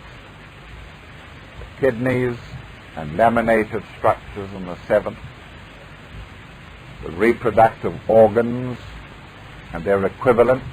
the kidneys and laminated structures in the seventh, the reproductive organs and their equivalents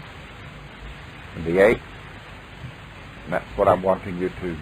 in the eighth. And that's what I'm wanting you to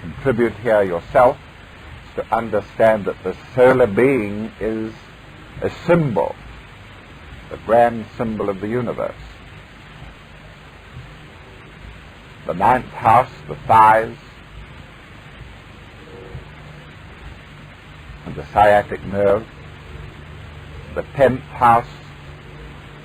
contribute here yourself, is to understand that the solar being is a symbol, the grand symbol of the universe. The ninth house, the thighs, and the sciatic nerve. The 10th house,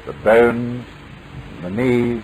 the bones, and the knees,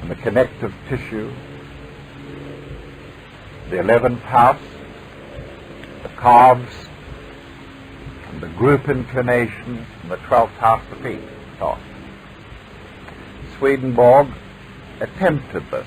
and the connective tissue. The 11th house, the calves, and the group inclinations, and the 12th house, the feet. So, Swedenborg attempted this.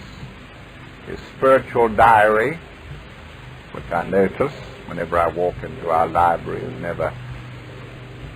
His spiritual diary, which I notice whenever I walk into our library, is never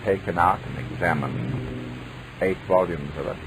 taken out and examined, 8 volumes of it.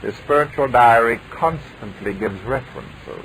His spiritual diary constantly gives references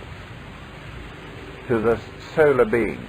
to this solar being,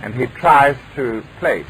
and he tries to place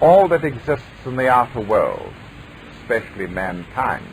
all that exists in the outer world, especially mankind,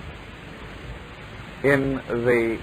in the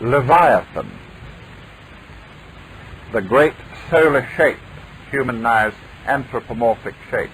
Leviathan, the great solar shape, humanized anthropomorphic shape.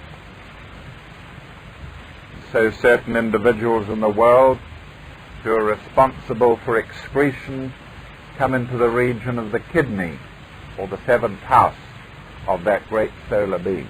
So certain individuals in the world who are responsible for excretion come into the region of the kidney, or the 7th house of that great solar being.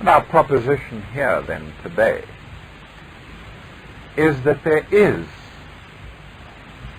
And our proposition here then today is that there is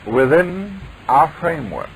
within our framework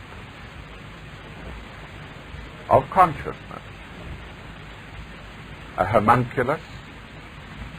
of consciousness a homunculus,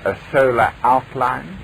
a solar outline,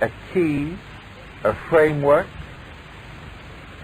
a key, a framework,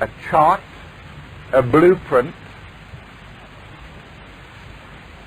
a chart, a blueprint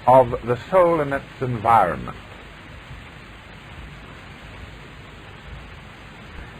of the soul and its environment.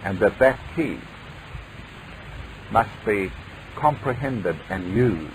And that key must be comprehended and used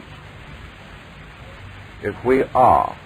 if we are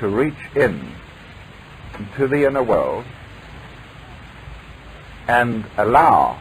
to reach into the inner world and allow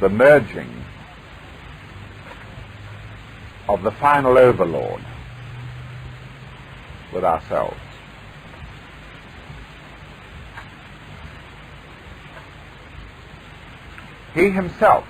the merging of the final overlord with ourselves. He himself,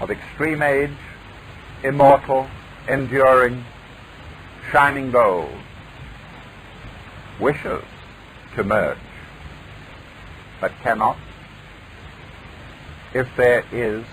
of extreme age, immortal, enduring, shining gold, wishes to merge, but cannot, if there is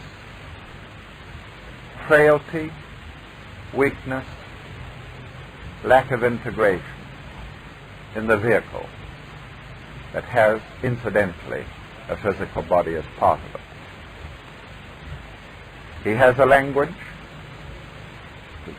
frailty, weakness, lack of integration in the vehicle that has, incidentally, a physical body as part of it. He has a language,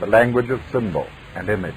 the language of symbol and image.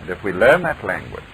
And if we learn that language,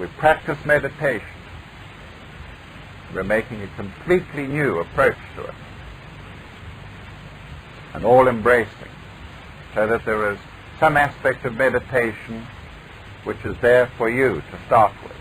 we practice meditation, we're making a completely new approach to it, and all embracing, so that there is some aspect of meditation which is there for you to start with,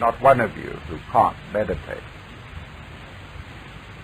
not one of you who can't meditate.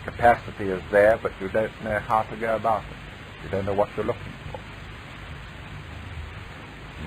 Capacity is there, but you don't know how to go about it. You don't know what you're looking for.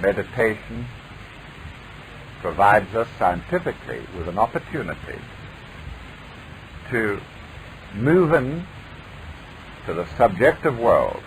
Meditation provides us scientifically with an opportunity to move in to the subjective world,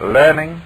learning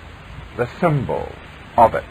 the symbols of it.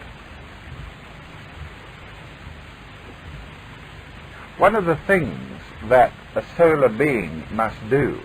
One of the things that a solar being must do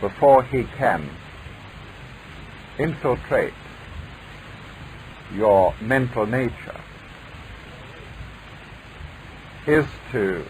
before he can infiltrate your mental nature is to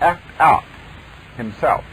act out himself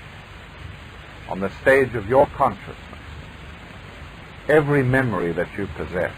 on the stage of your consciousness every memory that you possess.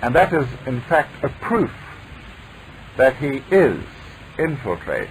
And that is, in fact, a proof that he is infiltrating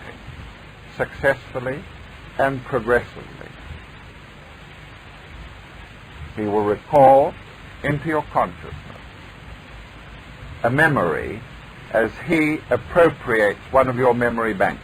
successfully and progressively. He will recall into your consciousness a memory as he appropriates one of your memory banks.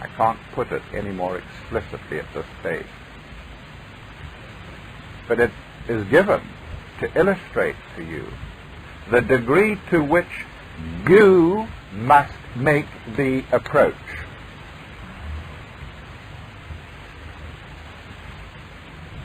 I can't put it any more explicitly at this stage. But it is given to illustrate to you the degree to which you must make the approach.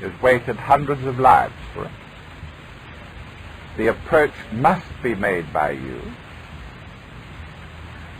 You've waited hundreds of lives for it. The approach must be made by you,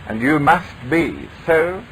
and you must be so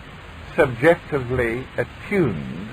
subjectively attuned,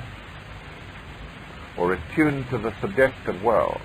or attuned to the subjective world,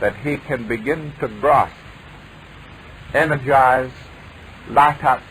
that he can begin to grasp, energize, light up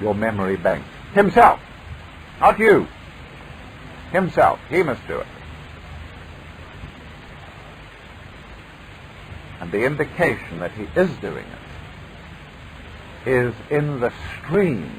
your memory bank. Himself, not you. Himself. He must do it. And the indication that he is doing it is in the stream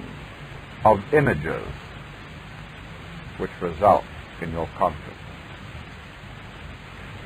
of images which result in your consciousness.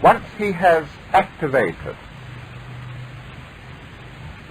Once he has activated,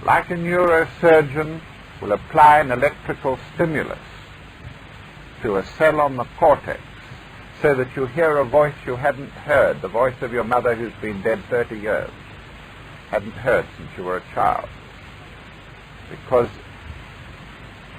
like a neurosurgeon will apply an electrical stimulus to a cell on the cortex so that you hear a voice you hadn't heard, the voice of your mother who's been dead 30 years, hadn't heard since you were a child, because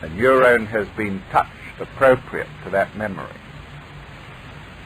a neuron has been touched appropriate to that memory.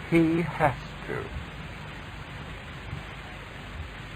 He has to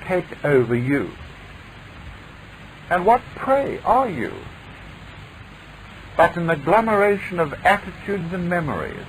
take over you. And what, pray, are you but an agglomeration of attitudes and memories?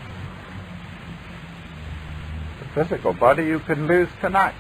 The physical body you can lose tonight,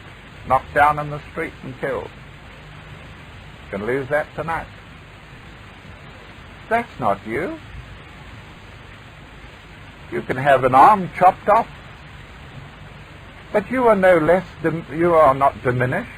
knocked down in the street and killed. You can lose that tonight. That's not you. You can have an arm chopped off, but you are no less, you are not diminished.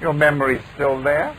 Your memory's still there.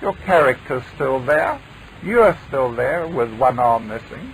Your character's still there. You're still there with one arm missing,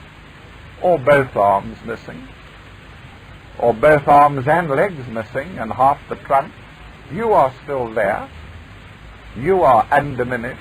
or both arms missing, or both arms and legs missing and half the trunk. You are still there. You are undiminished.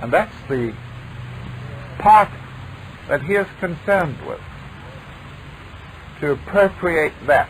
And that's the part that he is concerned with, to appropriate that,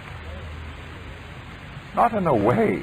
not in a way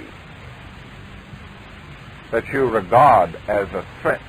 that you regard as a threat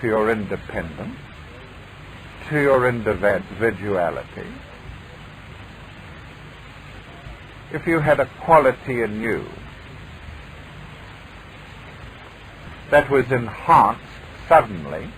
to your independence, to your individuality. If you had a quality in you that was enhanced suddenly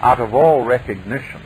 out of all recognition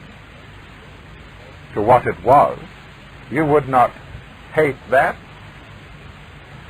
to what it was, you would not hate that.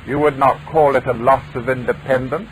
You would not call it a loss of independence,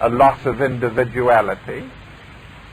a loss of individuality,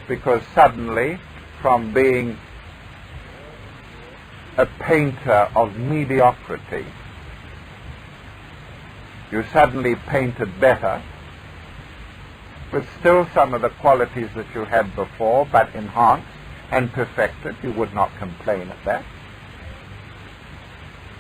because suddenly, from being a painter of mediocrity, you suddenly painted better, with still some of the qualities that you had before, but enhanced and perfected. You would not complain at that.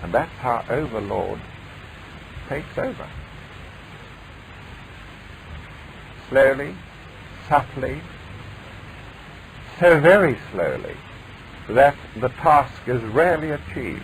And that's how overlord takes over. Slowly, subtly, so very slowly that the task is rarely achieved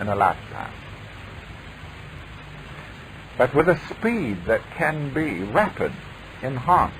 in a lifetime. But with a speed that can be rapid, enhanced,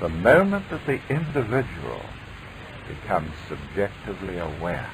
the moment that the individual becomes subjectively aware,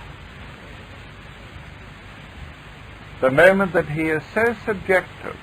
the moment that he is so subjective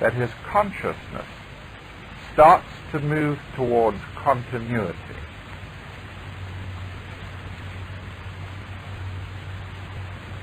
that his consciousness starts to move towards continuity,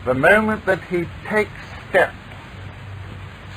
the moment that he takes steps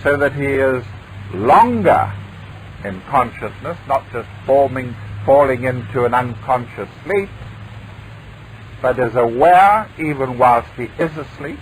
so that he is longer in consciousness, not just falling into an unconscious sleep, but is aware even whilst he is asleep,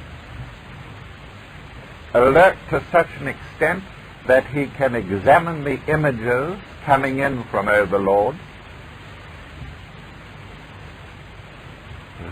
alert to such an extent that he can examine the images coming in from overlord,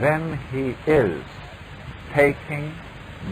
then he is taking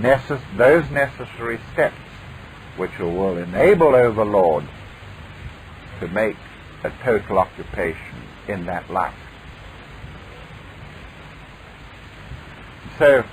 those necessary steps which will enable overlord to make a total occupation in that life. So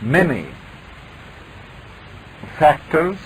many factors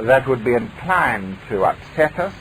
that would be inclined to upset us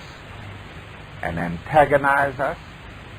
and antagonize us.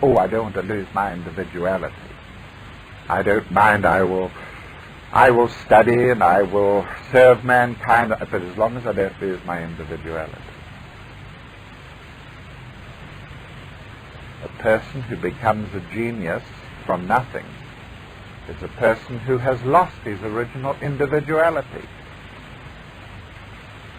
Oh, I don't want to lose my individuality. I don't mind, I will study and I will serve mankind, but as long as I don't lose my individuality. A person who becomes a genius from nothing is a person who has lost his original individuality.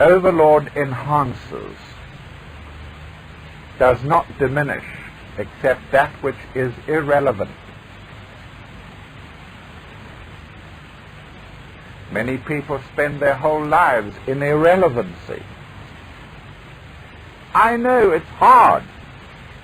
Overlord enhances, does not diminish, except that which is irrelevant. Many people spend their whole lives in irrelevancy. I know it's hard.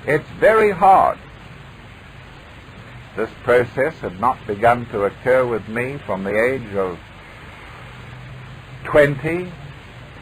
It's very hard. This process had not begun to occur with me from the age of 20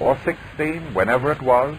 or 16, whenever it was,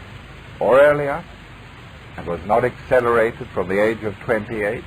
or earlier, and was not accelerated from the age of 28.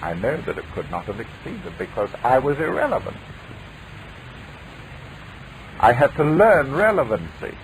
I know that it could not have exceeded because I was irrelevant. I had to learn relevancy,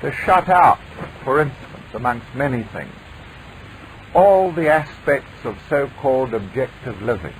to shut out, for instance, amongst many things, all the aspects of so-called objective living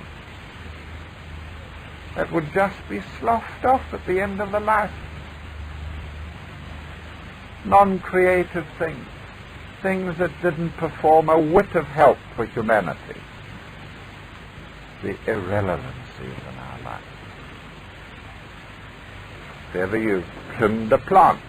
that would just be sloughed off at the end of the life. Non-creative things, things that didn't perform a whit of help for humanity. The irrelevancies in our life. If ever you've trimmed a plant,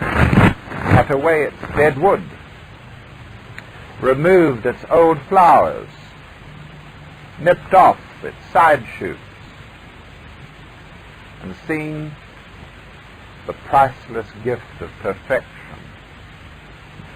cut away its dead wood, removed its old flowers, nipped off its side shoots, and seen the priceless gift of perfection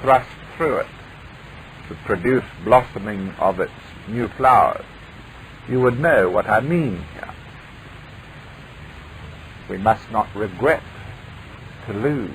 thrust through it to produce blossoming of its new flowers, you would know what I mean here. We must not regret to lose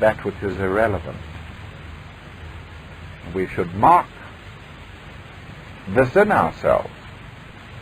that which is irrelevant. We should mark this in ourselves,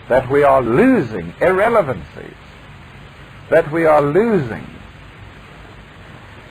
that we are losing irrelevancies, that we are losing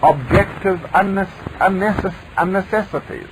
objective unnecessities.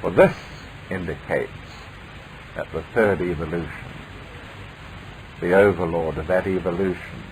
For this indicates that the third evolution, the overlord of that evolution,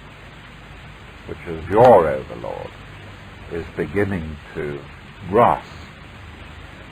which is your overlord, is beginning to grasp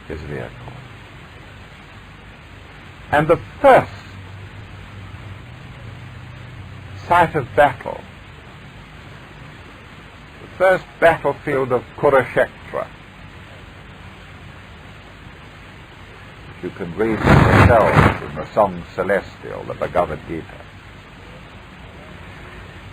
his vehicle. And the first site of battle, the first battlefield of Kurukshetra, which you can read for yourselves in the Song Celestial, the Bhagavad Gita,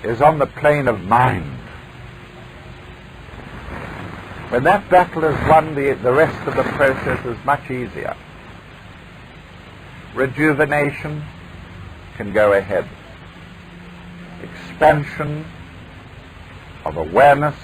is on the plane of mind. When that battle is won, the rest of the process is much easier. Rejuvenation can go ahead. Expansion of awareness,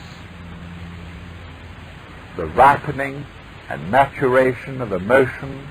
the ripening and maturation of emotion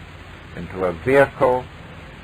into a vehicle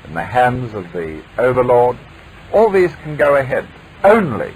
in the hands of the overlord, all these can go ahead only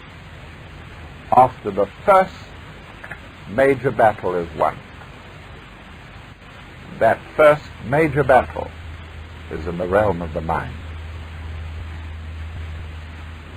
after the first major battle is won. That first major battle is in the realm of the mind.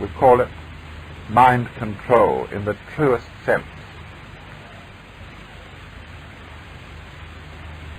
We call it mind control in the truest sense.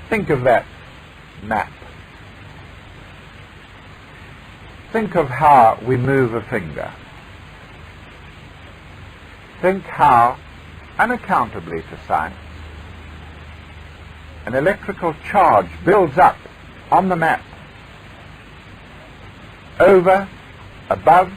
Think of that map. Think of how we move a finger. Think how, unaccountably to science, an electrical charge builds up on the map, over, above,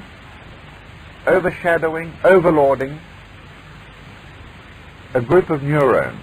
overshadowing, overlording a group of neurons,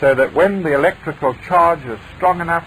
so that when the electrical charge is strong enough,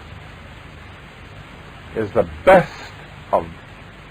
is the burst of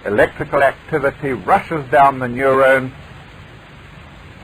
electrical activity rushes down the neuron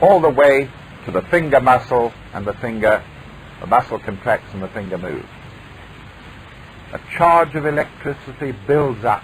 all the way to the finger muscle, and the muscle contracts and the finger moves. A charge of electricity builds up.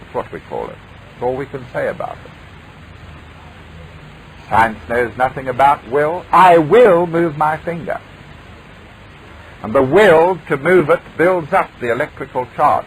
That's what we call it. That's all we can say about it. Science knows nothing about will. I will move my finger. And the will to move it builds up the electrical charge,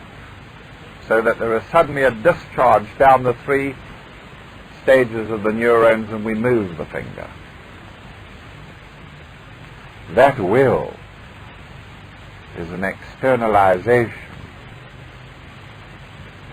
so that there is suddenly a discharge down the 3 stages of the neurons, and we move the finger. That will is an externalization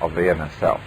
of the inner self.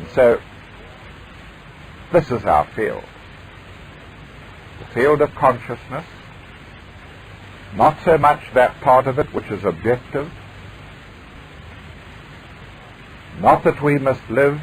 And so, this is our field. The field of consciousness, not so much that part of it which is objective, not that we must live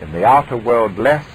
in the outer world less,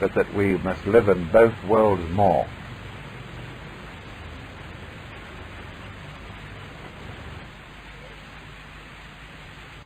but that we must live in both worlds more.